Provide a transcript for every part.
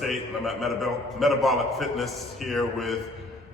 State, and I'm at Metabolic Fitness here with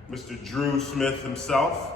Mr. Drew Smith himself.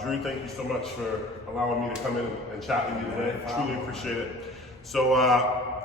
Drew, thank you so much for allowing me to come in and chat with you today. Truly appreciate it. So,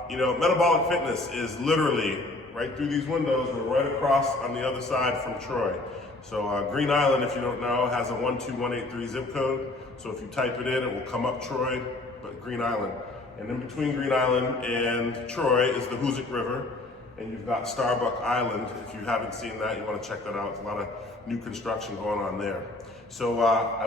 Metabolic Fitness is literally right through these windows. We're right across on the other side from Troy. So Green Island, if you don't know, has a 12183 zip code. So if you type it in, it will come up Troy, but Green Island. And in between Green Island and Troy is the Hoosick River. And you've got Starbuck Island. If you haven't seen that, you want to check that out. There's a lot of new construction going on there. So I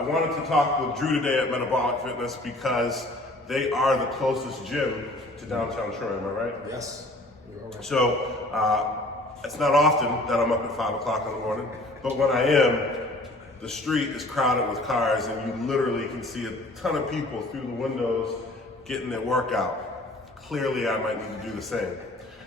wanted to talk with Drew today at Metabolic Fitness because they are the closest gym to downtown Troy, am I right? Yes, you're all right. So it's not often that I'm up at 5 o'clock in the morning, but when I am, the street is crowded with cars and you literally can see a ton of people through the windows getting their workout. Clearly, I might need to do the same.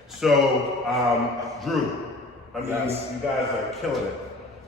So, Drew, Yes. You guys are killing it.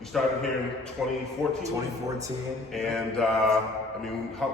You started here in 2014? 2014. And,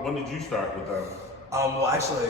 when did you start with them? Well, actually,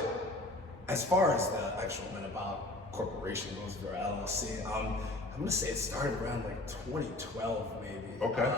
as far as the actual Metabolic Corporation goes, or LLC, I'm gonna say it started around like 2012, maybe. Okay.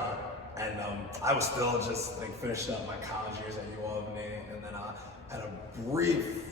I was still just like finished up my college years at UAlbany, and then I had a brief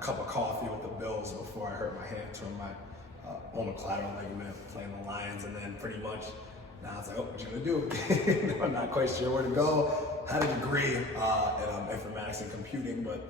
cup of coffee with the Bills before I hurt my hand, tore my omocollateral ligament playing the Lions, and then pretty much now it's like, oh, what you gonna do? I'm not quite sure where to go. Had a degree in informatics and computing, but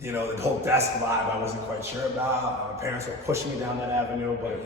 the whole desk vibe I wasn't quite sure about. My parents were pushing me down that avenue, but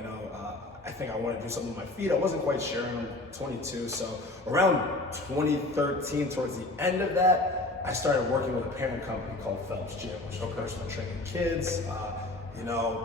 I think I wanted to do something with my feet. I wasn't quite sure. I'm 22, so around 2013, towards the end of that, I started working with a parent company called Phelps Gym, which is personal training kids.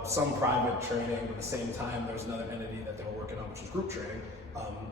Some private training, but at the same time, there was another entity that they were working on, which was group training.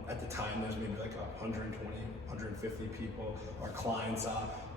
At the time, there was maybe like 120, 150 people, our clients.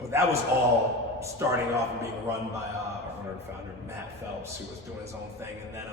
But that was all starting off and being run by our owner and founder, Matt Phelps, who was doing his own thing. And then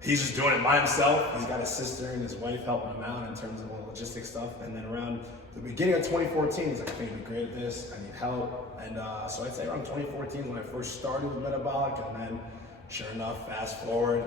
he's just doing it by himself. He's got his sister and his wife helping him out in terms of all the logistics stuff. And then around the beginning of 2014, he's like, I need to be great at this, I need help. And so I'd say around 2014 when I first started with Metabolic, and then sure enough, fast forward,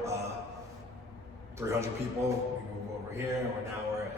300 people, we move over here, and now we're in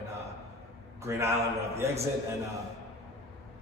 Green Island, we're at the exit, and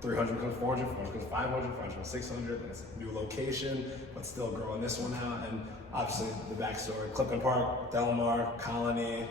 300 becomes 400, 400 becomes 500, 500 becomes 600, and it's a new location, but still growing this one out. And obviously the backstory, Clifton Park, Delmar, Colony,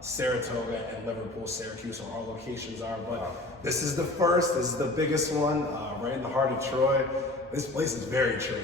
Saratoga, and Liverpool, Syracuse, are our locations are. But this is the first, this is the biggest one, right in the heart of Troy. This place is very Troy.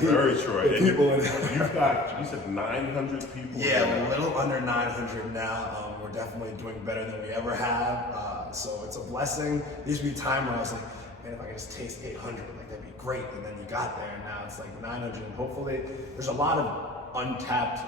Very Troy. People in you said 900 people? Yeah, a little under 900 now. We're definitely doing better than we ever have. So it's a blessing. There used to be a time where I was like, man, if I could just taste 800, like that'd be great. And then you got there, and now it's like 900. And hopefully, there's a lot of untapped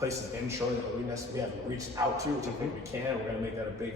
places in Troy that we haven't reached out to, which I think we can. We're gonna make that a big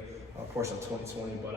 portion of 2020. But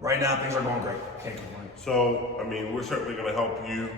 right now, things are going great. Can't complain. So, we're certainly going to help you.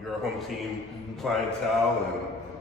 You're a home team clientele,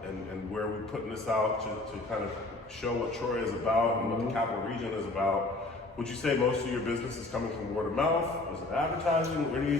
and where we're putting this out to kind of show what Troy is about and what the capital region is about. Would you say most of your business is coming from word of mouth? Is it advertising? Where do you,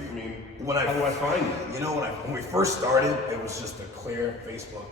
how do I find you? When we first started, it was just a clear Facebook.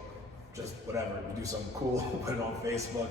Just whatever, we do something cool, put it on Facebook.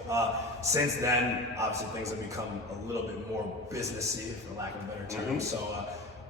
Since then, obviously things have become a little bit more businessy, for lack of a better term. So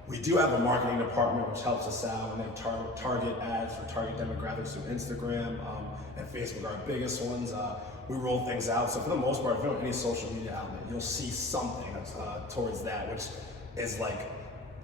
we do have a marketing department which helps us out, and they target ads for target demographics through Instagram and Facebook are our biggest ones. We roll things out. So for the most part, if you don't have any social media outlet, you'll see something towards that, which is like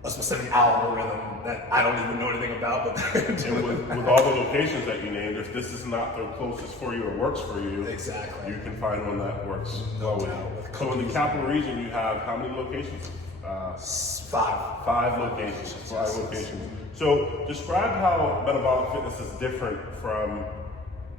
a specific algorithm that I don't even know anything about. But and with all the locations that you named, if this is not the closest for you or works for you, exactly, you can find one that works well with you. So in the capital region, you have how many locations? Five locations. Five locations. So describe how Metabolic Fitness is different from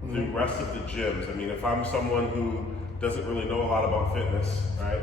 the rest of the gyms. If I'm someone who doesn't really know a lot about fitness, right?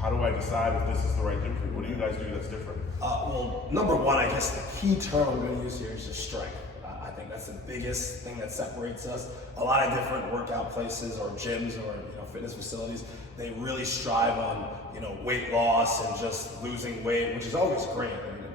How do I decide if this is the right gym for you? What do you guys do that's different? Well, number one, I guess the key term I'm going to use here is just strength. I think that's the biggest thing that separates us. A lot of different workout places or gyms or fitness facilities, they really strive on weight loss and just losing weight, which is always great.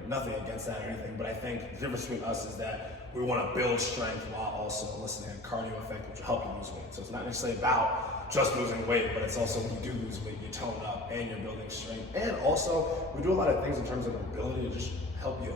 Nothing against that or anything, but I think the difference between us is that we want to build strength while also eliciting a cardio effect, which will help you lose weight. So it's not necessarily about just losing weight, but it's also when you do lose weight, you tone up and you're building strength. And also, we do a lot of things in terms of ability to just help you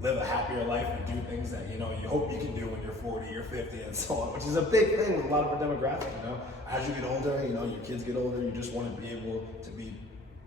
live a happier life and do things that, you know, you hope you can do when you're 40 or 50 and so on, which is a big thing with a lot of our demographic, you know. As you get older, you know, your kids get older, you just want to be able to be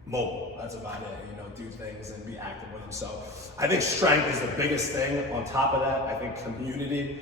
mobile. That's about it, you know, do things and be active with them. So I think strength is the biggest thing. On top of that, I think community,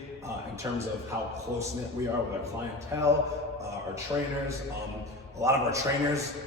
in terms of how close-knit we are with our clientele, our trainers. A lot of our trainers,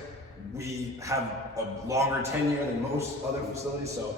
we have a longer tenure than most other facilities. So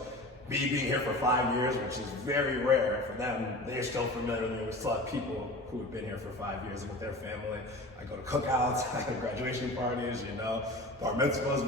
me being here for 5 years, which is very rare for them, they're still familiar with me. We still have people who have been here for 5 years and with their family. I go to cookouts, I go to graduation parties, you know, bar mitzvahs,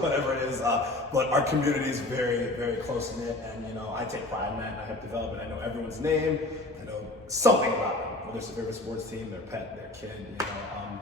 whatever it is. But our community is very, very close knit, and you know, I take pride in that. And I have developed it. I know everyone's name. I know something about them, whether it's a favorite sports team, their pet, their kid, you know.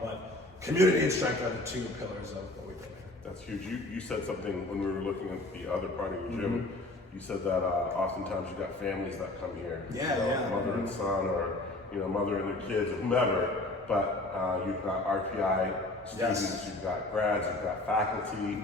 But community and strength are the two pillars of what we do here. That's huge. You said something when we were looking at the other part of your gym. You said that oftentimes you got families that come here. Yeah, you know, yeah. Mother and son, or you know, mother and their kids, or whomever. But you've got RPI students, Yes. you've got grads, you've got faculty.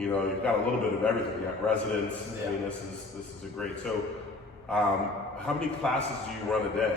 You know, you've got a little bit of everything. You got residents. Yeah. I mean, this is a great. So, how many classes do you run a day?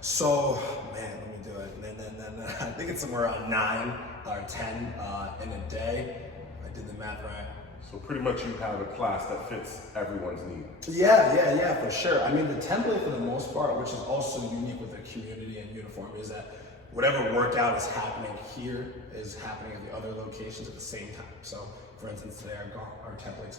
So, man, let me do it. And then I think it's somewhere around 9 or 10 in a day. I did the math right. So pretty much you have a class that fits everyone's need. Yeah, for sure. I mean, the template for the most part, which is also unique with the community and uniform, is that whatever workout is happening here is happening at the other locations at the same time. So, for instance, today our template's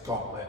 gauntlet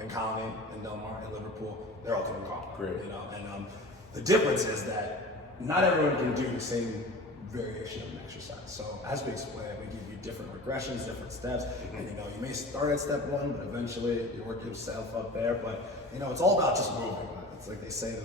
in Colony, in Del Mar, in Liverpool, they're all doing gauntlet. Great. You know, and the difference is that not everyone can do the same variation of an exercise. So as we explain it, we give you different regressions, different steps, and you know, you may start at step 1, but eventually you work yourself up there. But you know, it's all about just moving. It's like they say,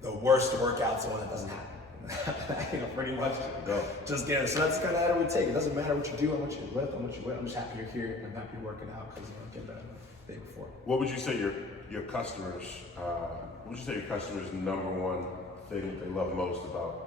the worst workout's the one that doesn't happen. You know, pretty much just get it. So that's kind of how we take it. It doesn't matter what you do, how much you lift, how much you weigh. I'm just happy you're here and I'm happy you're working out because you know, get better than the day before. What would you say your customers? What would you say your customers' number one thing that they love most about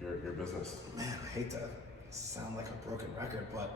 your business? Man, I hate to sound like a broken record, but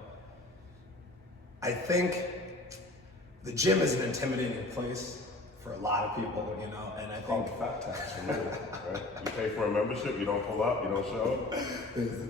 I think the gym is an intimidating place for a lot of people, you know, and I think fat tax for me, right? You pay for a membership, you don't pull up, you don't show up.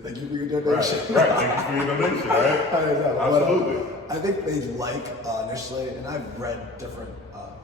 Thank you for your donation. Right. Thank you for your donation, right? I know. Absolutely. I think they like initially, and I've read different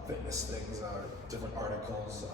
fitness things or different articles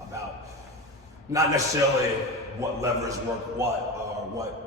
about not necessarily what levers work what or what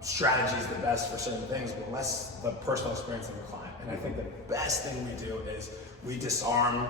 strategy is the best for certain things, but less the personal experience of the client. And I think the best thing we do is we disarm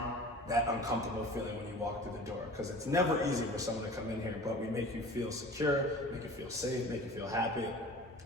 that uncomfortable feeling when you walk through the door, because it's never easy for someone to come in here, but we make you feel secure, make you feel safe, make you feel happy,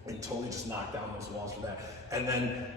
and totally just knock down those walls for that. And then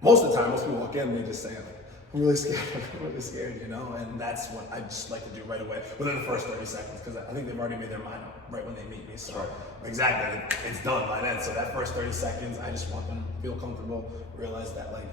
most of the time, most people walk in and they just say, I'm really scared, you know? And that's what I just like to do right away, within the first 30 seconds, because I think they've already made their mind up right when they meet me. So exactly, it's done by then. So that first 30 seconds, I just want them to feel comfortable, realize that like,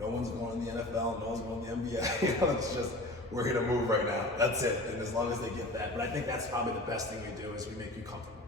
no one's going in the NFL, no one's going in the NBA, you know, it's just, we're here to move right now, that's it. And as long as they get that, but I think that's probably the best thing we do is we make you comfortable.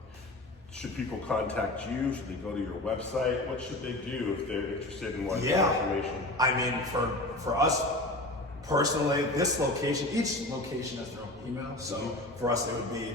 Should people contact you? Should they go to your website? What should they do if they're interested in wanting Yeah. information? I mean, for us personally, this location, each location has their own email. So for us, it would be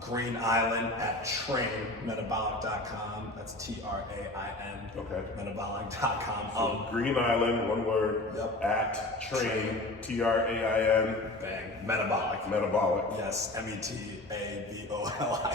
Green Island at trainmetabolic.com. That's TRAIN. Okay. Metabolic.com. So Green Island, one word, at train, TRAIN, Bang. Metabolic. metabolic. Yes, METABOLIC.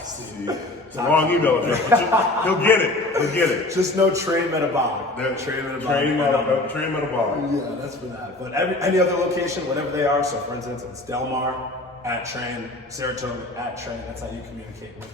It's a long email address, but he'll get it. He'll get it. Just no Train Metabolic. Train Train metabolic. Yeah, that's for that. But any other location, whatever they are, so for instance, it's Del Mar at Train, Saratoga at Train. That's how you communicate with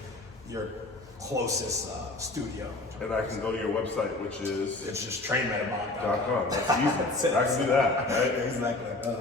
your closest studio. And I can go to your website, which is It's just trainmetabolic.com. .com. That's easy. I can do that, right? Exactly.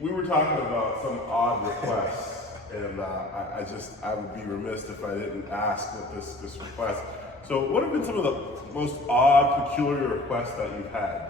We were talking about some odd requests, and I would be remiss if I didn't ask what this request. So what have been some of the most odd, peculiar requests that you've had?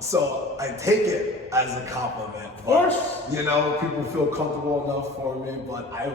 So I take it as a compliment. Of course. You know, people feel comfortable enough for me, but I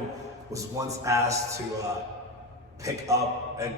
was once asked to pick up a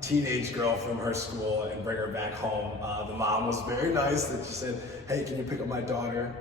teenage girl from her school and bring her back home. The mom was very nice that she said, hey, can you pick up my daughter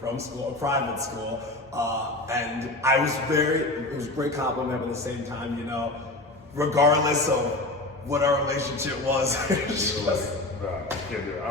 from school, a private school? And it was a great compliment, but at the same time, you know, regardless of what our relationship was, I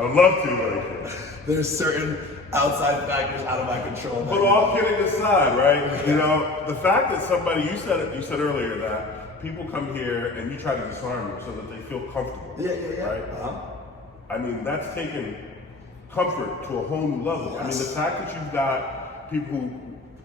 would love to. There's certain outside factors out of my control. But all kidding aside, right? You know, the fact that somebody, you said earlier that people come here and you try to disarm them so that they feel comfortable. Yeah. Right? I mean, that's taken comfort to a whole new level. Yes. I mean, the fact that you've got people who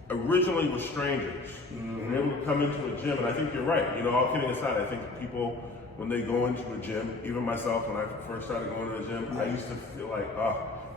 originally were strangers and they would come into a gym, and I think you're right. You know, all kidding aside, I think people, when they go into a gym, even myself, when I first started going to the gym, I used to feel like,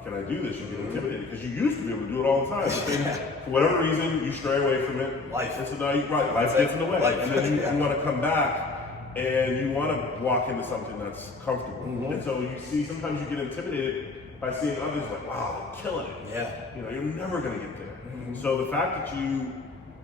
can I do this? You get intimidated because you used to be able to do it all the time. But then, for whatever reason, you stray away from it. Life. And so now life gets in the way. And then you want to come back and you want to walk into something that's comfortable. And so you see, sometimes you get intimidated by seeing others like, wow, they're killing it. Yeah. You know, you're never going to get there. So the fact that you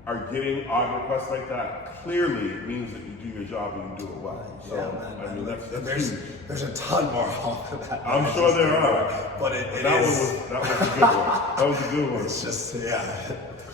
are getting odd requests like that clearly means that you do your job and you do it well. So, yeah, I mean, that's there's a ton more off of that. I'm sure there are. But that was a good one. That was a good one. It's just, yeah.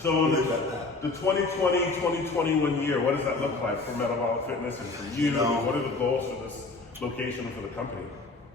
So the 2020, 2021 year, what does that look like for Metabolic Fitness and for you? And what are the goals for this location and for the company?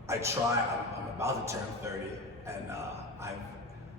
I'm about to turn 30, and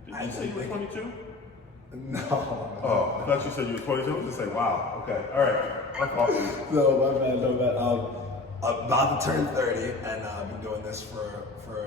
Did you say you were 22? No. Oh, I thought you said you were 22. I was just say, wow. Okay. All right. My fault. No, bad. About to turn 30, and I've been doing this for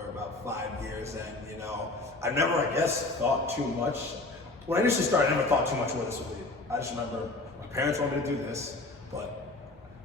about 5 years, and you know, I never, I guess, thought too much. When I initially started, I never thought too much where this would lead. I just remember my parents wanted me to do this, but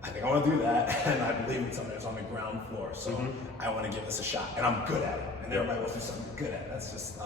I think I want to do that, and I believe in something that's on the ground floor, so I want to give this a shot, and I'm good at it, and everybody wants to do something good at it. That's just,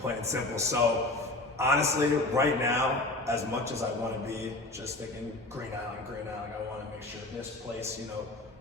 plain and simple. So honestly, right now, as much as I want to be just thinking Green Island, I want to make sure this place,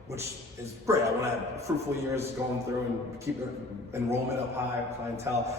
which is great. I want to have fruitful years going through and keep enrollment up high, clientele.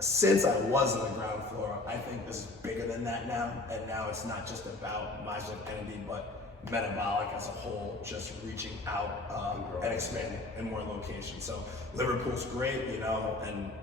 Since I was on the ground floor, I think this is bigger than that now. And now it's not just about Metabolic entity, but Metabolic as a whole, just reaching out and expanding in more locations. So Liverpool's great, and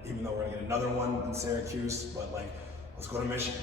even though we're gonna get another one in Syracuse, but let's go to Michigan,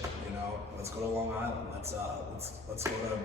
let's go to Long Island, let's go to,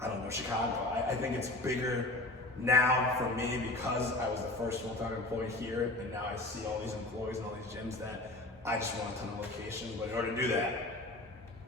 I don't know, Chicago. I think it's bigger now for me because I was the first full-time employee here, and now I see all these employees and all these gyms that I just want a ton of locations. But in order to do that,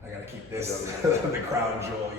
I gotta keep this the crown jewel,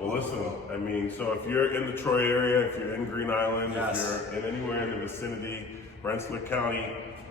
Well, listen, I mean, so if you're in the Troy area, if you're in Green Island, Yes. if you're in anywhere in the vicinity, Rensselaer County,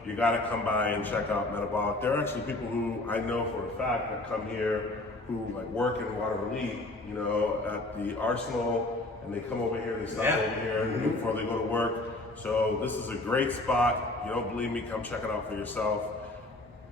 you gotta come by and check out Metabolic. There are actually people who I know for a fact that come here who work in Water Elite, at the Arsenal, and they come over here, they stop over here before they go to work. So this is a great spot. You don't believe me, come check it out for yourself.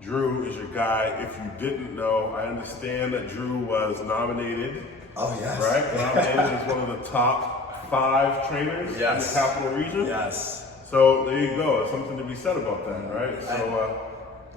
Drew is your guy. If you didn't know, I understand that Drew was nominated. Oh, yes. Right? Nominated as one of the top 5 trainers in the Capital Region. Yes. So there you go. There's something to be said about that, right? So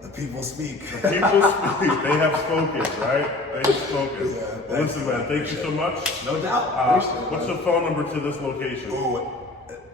the people speak. The people speak. They have spoken, right? They have spoken. Yeah, listen, man, thank you so much. No doubt. What's the phone number to this location? Ooh,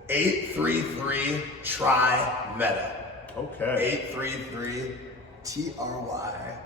833-TRY-META. Okay. 833-TRY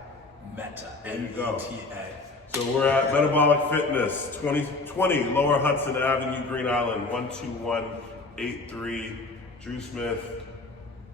META. There you go. META. So we're at Metabolic Fitness, 2020 Lower Hudson Avenue, Green Island, 12183. Drew Smith,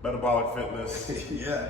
Metabolic Fitness. Yeah,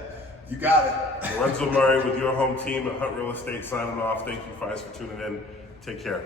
you got it. Lorenzo Murray with your home team at Hunt Real Estate signing off. Thank you guys for tuning in. Take care.